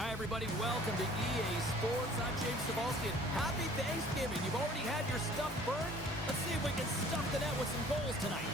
Hi, everybody. Welcome to EA Sports. I'm James Cebulski. Happy Thanksgiving. You've already had your stuff burned. Let's see if we can stuff the net with some goals tonight.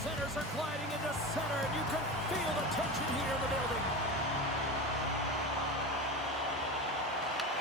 Centers are gliding into center, and you can feel the tension here in the building.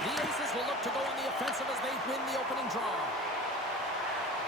The Aces will look to go on the offensive as they win the opening draw.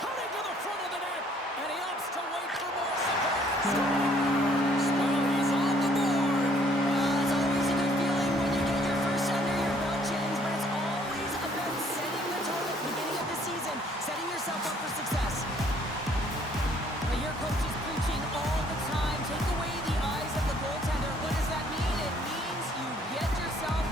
Cutting to the front of the net, and he opts to wait for more support.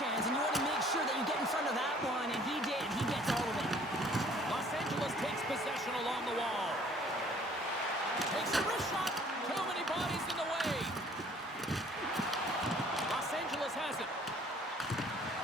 And you want to make sure that you get in front of that one, and he did. He gets all of it. Los Angeles takes possession along the wall. Takes a wrist shot. Too many bodies in the way. Los Angeles has it.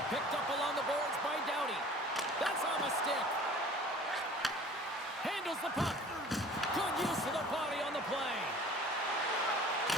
Picked up along the boards by Doughty. That's on the stick. Handles the puck. Good use of the body on the play.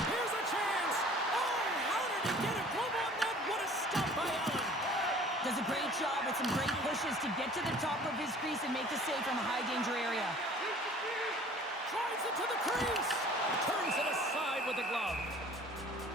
Here's a chance. Oh, how did he get a glove on that? What a stop by Allen. Does a great job with some great pushes to get to the top of his crease and make the save from a high-danger area. Drives it to the crease. Turns it aside with the glove.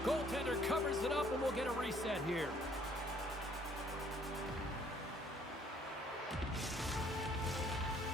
Goaltender covers it up, and we'll get a reset here.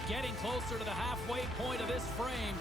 Getting closer to the halfway point of this frame.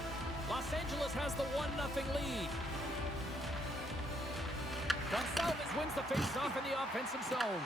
Los Angeles has the 1-0 lead. Gonçalves wins the face-off in the offensive zone.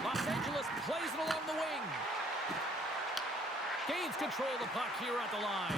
Los Angeles plays it along the wing. Gains control of the puck here at the line.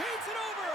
Feeds it over.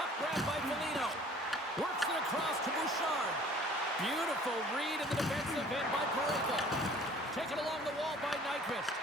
Puck grabbed by Foligno. Works it across to Bouchard. Beautiful read in the defensive end by Pareko. Taken along the wall by Nyquist.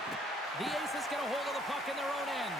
The Aces get a hold of the puck in their own end.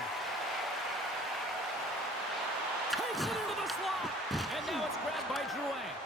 Takes it into the slot. And now it's grabbed by Drouin.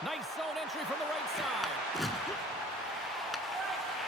Nice zone entry from the right side.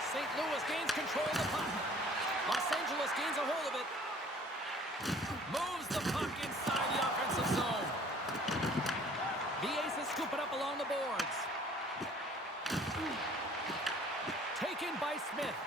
St. Louis gains control of the puck. Los Angeles gains a hold of it. Moves the puck inside the offensive zone. The Aces scoop it up along the boards. Taken by Smith.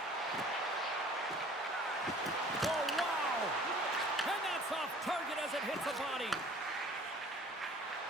Oh, wow! And that's off target as it hits a body.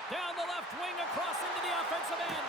Down the left wing, across into the offensive end.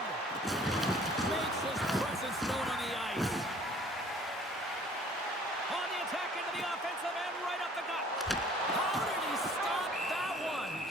Makes his presence known on the ice. On the attack into the offensive end, right up the gut. How did he stop that one?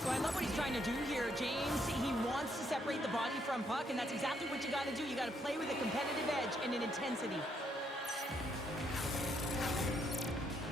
So I love what he's trying to do here, James. He wants to separate the body from puck, and that's exactly what you got to do. You got to play with a competitive edge and an intensity.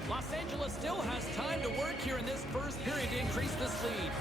Los Angeles still has time to work here in this first period to increase this lead.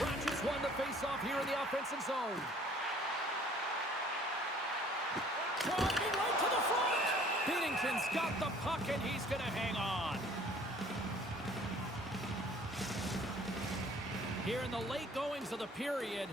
Ratchets won the face-off here in the offensive zone. Driving right to the front. Binnington's got the puck, and he's going to hang on. Here in the late goings of the period,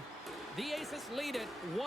the Aces lead it 1-0.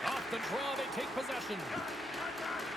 Off the draw, they take possession.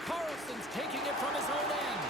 Carlson's taking it from his own end.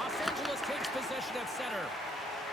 Los Angeles takes possession at center.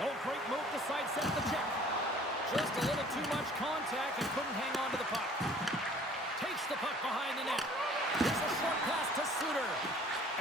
Oh, great move to sidestep the check. Just a little too much contact and couldn't hang on to the puck. Takes the puck behind the net. Here's a short pass to Suter.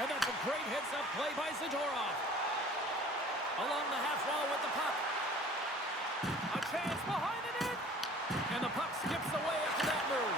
And that's a great heads-up play by Zadorov. Along the half wall with the puck. A chance behind the net. And the puck skips away after that move.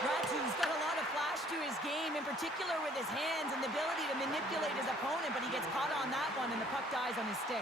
Ratsu's got a lot of flash to his game, in particular with his hands and the ability to manipulate his opponent, but he gets caught on that one, and the puck dies on his stick.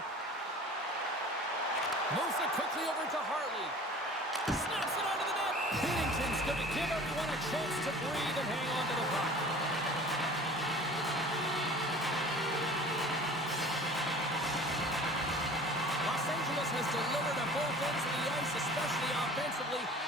Moves it quickly over to Harley. Snaps it onto the net. Binnington's going to give everyone a chance to breathe and hang on to the puck.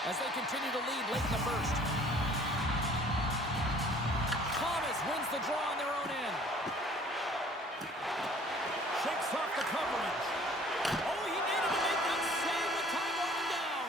as they continue to lead late in the first. Thomas wins the draw on their own end. Shakes off the coverage. Oh, he needed to make that save with time running down.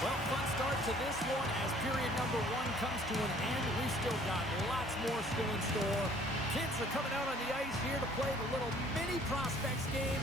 Well, fun start to this one as period number 1 comes to an end. We've still got lots more still in store. Kids are coming out on the ice here to play the little mini prospects game,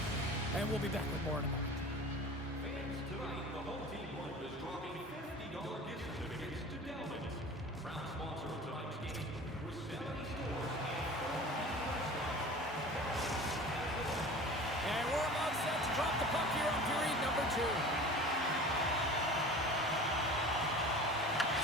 and we'll be back with more in a moment. Fans, tonight the home team is dropping $50 gift certificates to Delvin's, proud sponsor of tonight's game, with 70 stores and we're about set to drop the puck here on period number 2.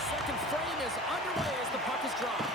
Second frame is underway as the puck is dropped.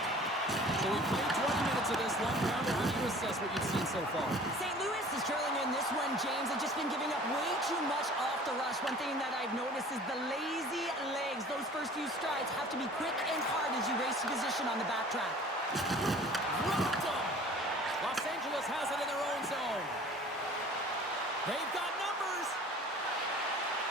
So we've played 20 minutes of this one. Rounder, how do you assess what you've seen so far? St. Louis is trailing in this one, James. They've just been giving up way too much off the rush. One thing that I've noticed is the lazy legs. Those first few strides have to be quick and hard as you race to position on the backtrack. Rocked them! Los Angeles has it in their own zone. They've got numbers.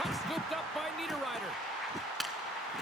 Puck scooped up by Niederreiter.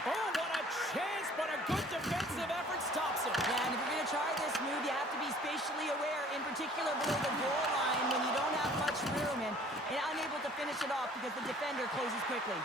Oh, what a chance, but a good defensive effort stops it. Yeah, and if you're going to try this move, you have to be spatially aware, in particular below the goal line when you don't have much room and unable to finish it off because the defender closes quickly.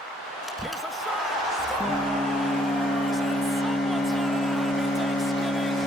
Here's a shot. Scores! And someone's got a happy Thanksgiving.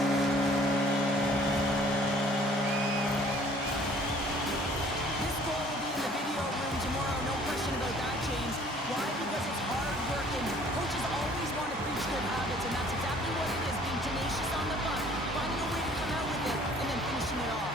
This goal will be in the video room tomorrow, no question about that, James. Why? Because it's hard work, and coaches always want to preach good habits, and that's exactly what it is, being tenacious on the puck, finding a way to come out with it, and then finishing it off.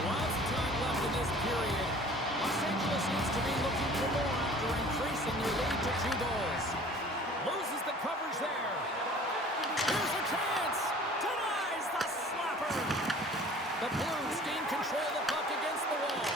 Lots of time left in this period. Los Angeles needs to be looking for more after increasing their lead to 2 goals. Loses the coverage there. Here's a chance. Denies the slapper. The Blues gain control of the puck against the wall.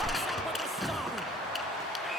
Comes up with the stop.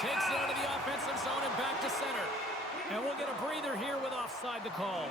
Takes it out of the offensive zone and back to center. And we'll get a breather here with offside the call.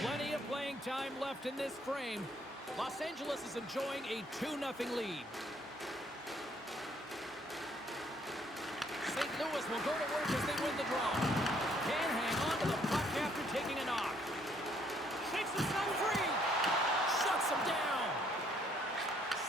Plenty of playing time left in this frame. Los Angeles is enjoying a 2-0 lead. St. Louis will go to work as they win the draw. Can hang on to the puck after taking a knock. Shakes himself free. Shuts him down.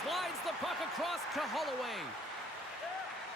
Slides the puck across to Holloway.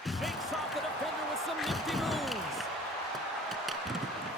Shakes off the defender with some nifty moves.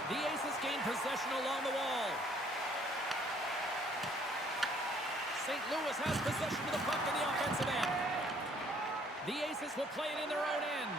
The Aces gain possession along the wall. St. Louis has possession of the puck in the offensive end. The Aces will play it in their own end.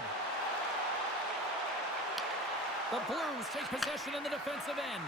The Blues take possession in the defensive end.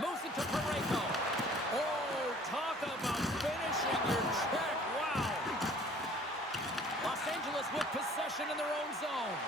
Moves it to Parayko. Oh, talk about finishing your check. Wow. Los Angeles with possession in their own zone.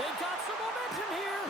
They've got some momentum here.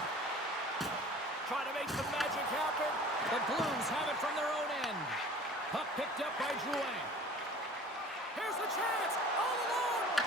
Trying to make some magic happen. The Blues have it from their own end. Puck picked up by Drouin. Here's the chance. All alone.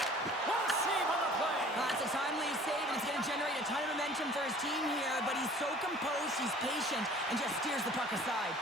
What a save on the play. It's a timely save, and it's going to generate a ton of momentum for his team here, but he's so composed, he's patient, and just steers the puck aside.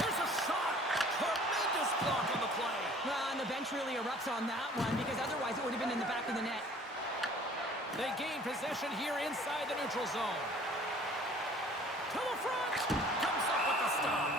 Here's a shot. Tremendous block on the play. Well, and the bench really erupts on that one, because otherwise it would have been in the back of the net. They gain possession here inside the neutral zone. To the front. Comes up with the stop.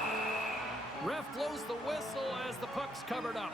Ref blows the whistle as the puck's covered up.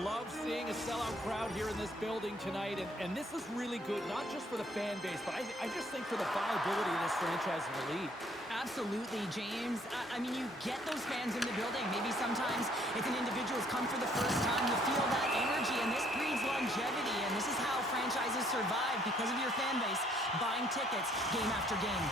Love seeing a sellout crowd here in this building tonight, and this is really good, not just for the fan base, but I just think for the viability of this franchise in the league. Absolutely, James. I mean, you get those fans in the building. Maybe sometimes if an individual's come for the first time, you feel that energy, and this breeds longevity, and this is how franchises survive because of your fan base, buying tickets game after game.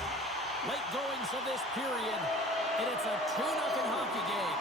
Late goings of this period, and it's a 2-0 hockey game.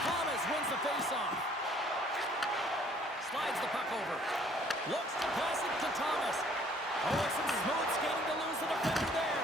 Thomas wins the faceoff. Slides the puck over. Looks to pass it to Thomas. Oh, it's some smooth skating to lose the defender there.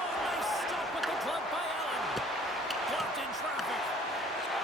Oh, nice stop with the glove by Allen. Blocked in traffic.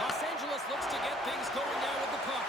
Los Angeles looks to get things going now with the puck.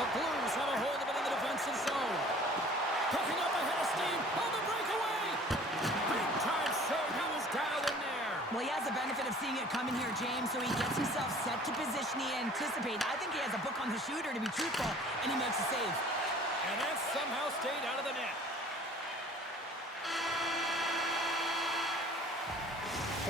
The Blues have a hold of it in the defensive zone. Picking up ahead of steam on the breakaway. Big time save. He was dialed in there. Well, he has a I think he has a book on the shooter, to be truthful, and he makes a save. And that somehow stayed out of the net.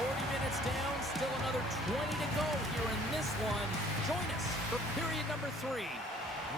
40 minutes down, still another 20 to go here in this one. Join us for period number 3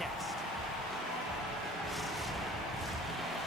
next.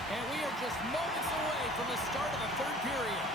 And we are just moments away from the start of the third period.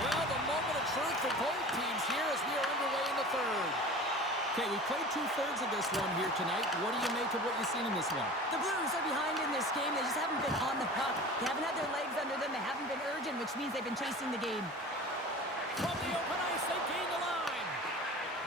Well, the moment of truth for both teams here as we are underway in the third. Okay, we played 2/3 of this one here tonight. What do you make of what you've seen in this one? The Blues are behind in this game. They just haven't been on the puck. They haven't had their legs under them. They haven't been urgent, which means they've been chasing the game. From the open ice, they gain the line.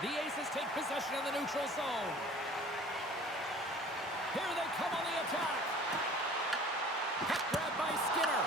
The Aces take possession of the neutral zone. Here they come on the attack. Puck grab by Skinner.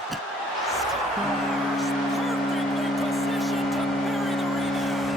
Scores! Perfectly positioned to bury the rebound.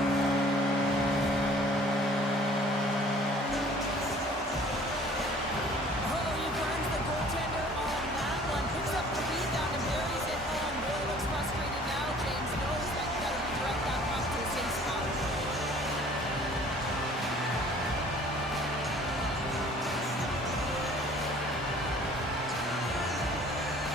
Oh, he burns the goaltender on that one. Picks up the rebound and buries it home. Boy, looks frustrated now. James knows that you got to redirect that puck to the safe spot.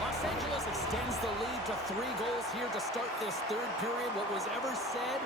Los Angeles extends the lead to 3 goals here to start this third period. What was ever said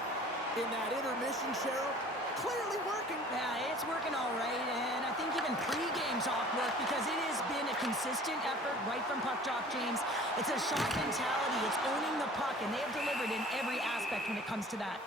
in that intermission, Cheryl, clearly working. Yeah, it's working all right, and I think even pre-game talk worked because it has been a consistent effort right from puck drop, James. It's a shot mentality. It's owning the puck, and they have delivered in every aspect when it comes to that.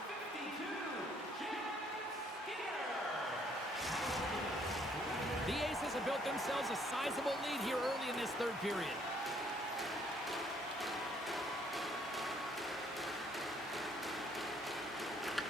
The Aces have built themselves a sizable lead here early in this third period.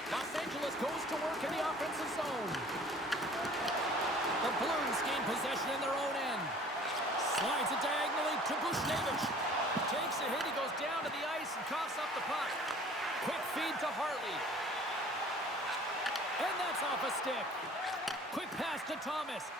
Los Angeles goes to work in the offensive zone. The Blues gain possession in their own end. Slides it diagonally to Bushnevich. Takes a hit, he goes down to the ice and coughs up the puck. Quick feed to Hartley. And that's off a stick. Quick pass to Thomas.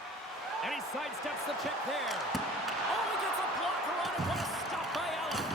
And he sidesteps the check there. Oh, he gets a blocker on it. What a stop by Allen.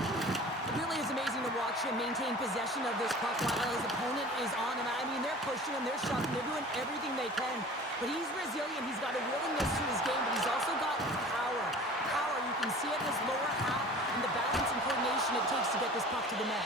It really is amazing to watch him maintain possession of this puck while his opponent is on him. I mean, they're pushing him, they're shoving, they're doing everything they can. But he's resilient. He's got a willingness to his game, but he's also got power. Power, you can see it in his lower half and the balance and coordination it takes to get this puck to the net.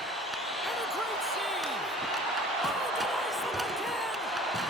And a great save. Oh, denies them again.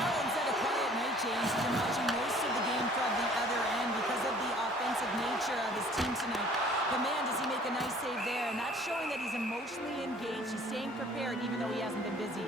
Allen's had a quiet night, James. He's been watching most of the game from the other end because of the offensive nature of his team tonight. But man, does he make a nice save there. And that's showing that he's emotionally engaged. He's staying prepared even though he hasn't been busy.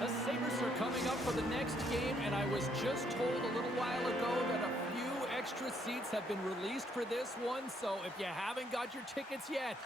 The Sabres are coming up for the next game, and I was just told a little while ago that a few extra seats have been released for this one. So if you haven't got your tickets yet,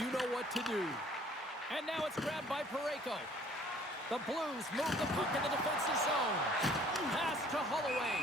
you know what to do. And now it's grabbed by Parayko. The Blues move the puck in the defensive zone. Pass to Holloway.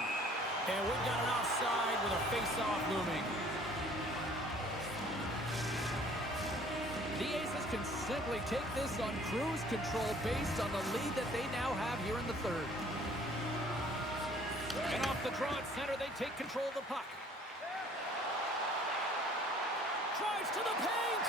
And we've got an offside with a face-off looming. The Aces can simply take this on cruise control based on the lead that they now have here in the third. And off the draw at center, they take control of the puck. Drives to the paint.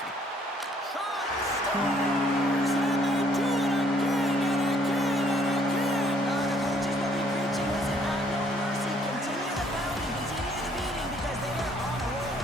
Shot scores! And they do it again and again and again. The coaches will be preaching, listen, have no mercy. Continue the pounding, continue the beating because they are on a roll.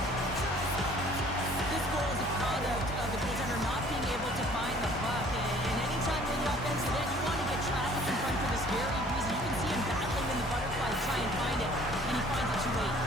This goal is a product of the goaltender not being able to find the puck. And anytime you're in the offensive end, you want to get traffic in front for this very reason. You can see him battling in the butterfly to try and find it, and he finds it too late.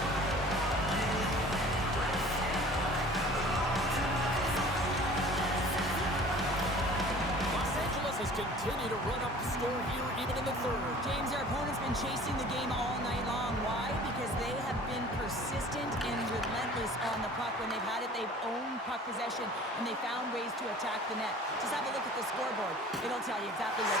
Los Angeles has continued to run up the score here even in the third. James, their opponent's been chasing the game all night long. Why? Because they have been persistent and relentless on the puck. When they've had it, they've owned puck possession, and they found ways to attack the net. Just have a look at the scoreboard. It'll tell you exactly what...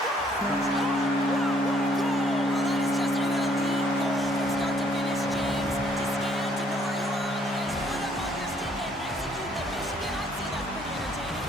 Well, that is just an elite goal from start to finish, James. To scan, to know where you are on the ice, put up on your stick and execute the Michigan. I'd say that's pretty entertaining.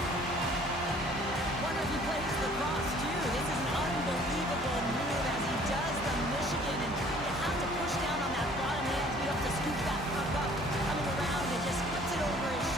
Wonder if he plays the cross, too. This is an unbelievable move as he does the Michigan, and you have to push down on that bottom hand to be able to scoop that puck up. Coming around and just flips it over his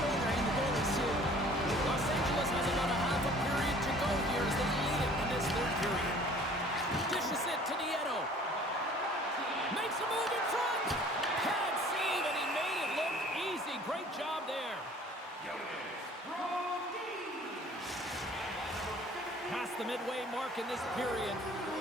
past the midway mark in this period.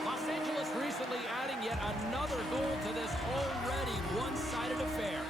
Los Angeles recently adding yet another goal to this already one-sided affair.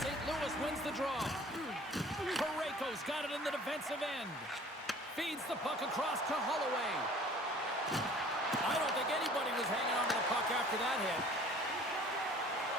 St. Louis wins the draw. Parayko's got it in the defensive end. Feeds the puck across to Holloway. I don't think anybody was hanging on to the puck after that hit.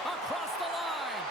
Across the line.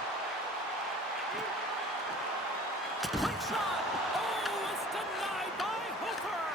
Quick shot. Oh, it's denied by Hooper.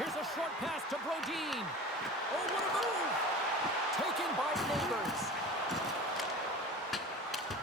Here's a short pass to Brodin. Oh, what a move. Taken by Neighbors.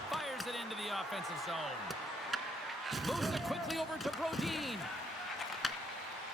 Fires it into the offensive zone. Moves it quickly over to Brodin.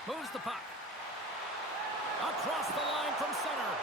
Moves the puck. Across the line from center.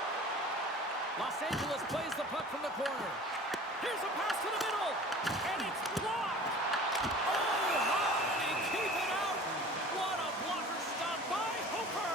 Los Angeles plays the puck from the corner. Here's a pass to the middle. And it's blocked. Oh, how did he keep it out? What a blocker stop by Hooper.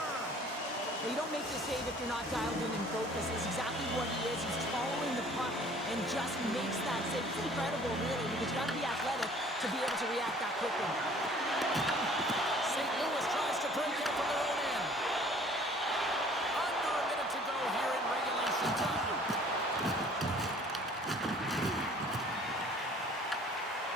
Well, you don't make the save if you're not dialed in and focused. It's exactly what he is. He's following the puck and just makes that save. It's incredible, really, because you got to be athletic to be able to react that quickly. St. Louis tries to break in from their own end. Under a minute to go here in regulation time.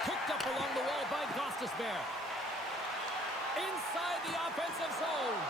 Picked up along the wall by Gostisbehere. Inside the offensive zone.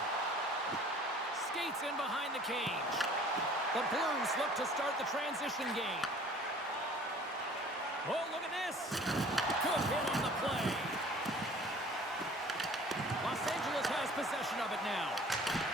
Skates in behind the cage. The Blues look to start the transition game. Oh, look at this. Good hit on the play. Los Angeles has possession of it now.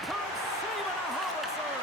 Kurt saving a howitzer.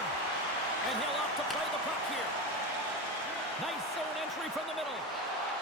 And he'll opt to play the puck here. Nice zone entry from the middle.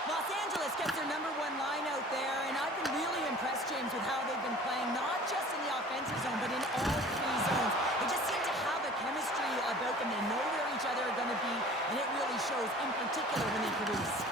Los Angeles gets their number one line out there, and I've been really impressed, James, with how they've been playing, not just in the offensive zone, but in all three zones. They just seem to have a chemistry about them. They know where each other are going to be, and it really shows, in particular, when they produce.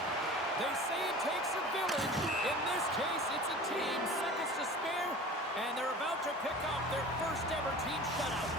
They say it takes a village. In this case, it's a team, seconds to spare, and they're about to pick up their first ever team shutout.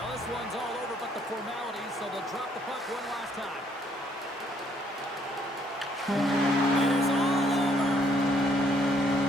Well, this one's all over but the formalities, so they'll drop the puck one last time. It is all over.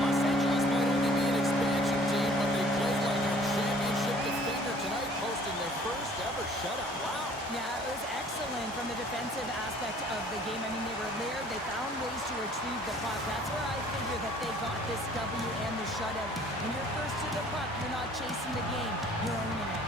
Los Angeles might only be an expansion team, but they played like a championship defender tonight, posting their first ever shutout. Wow. Yeah, it was excellent from the defensive aspect of the game. I mean, they were there. They found ways to retrieve the puck. That's where I figure that they got this W and the shutout. When you're first to the puck, you're not chasing the game. You're owning it.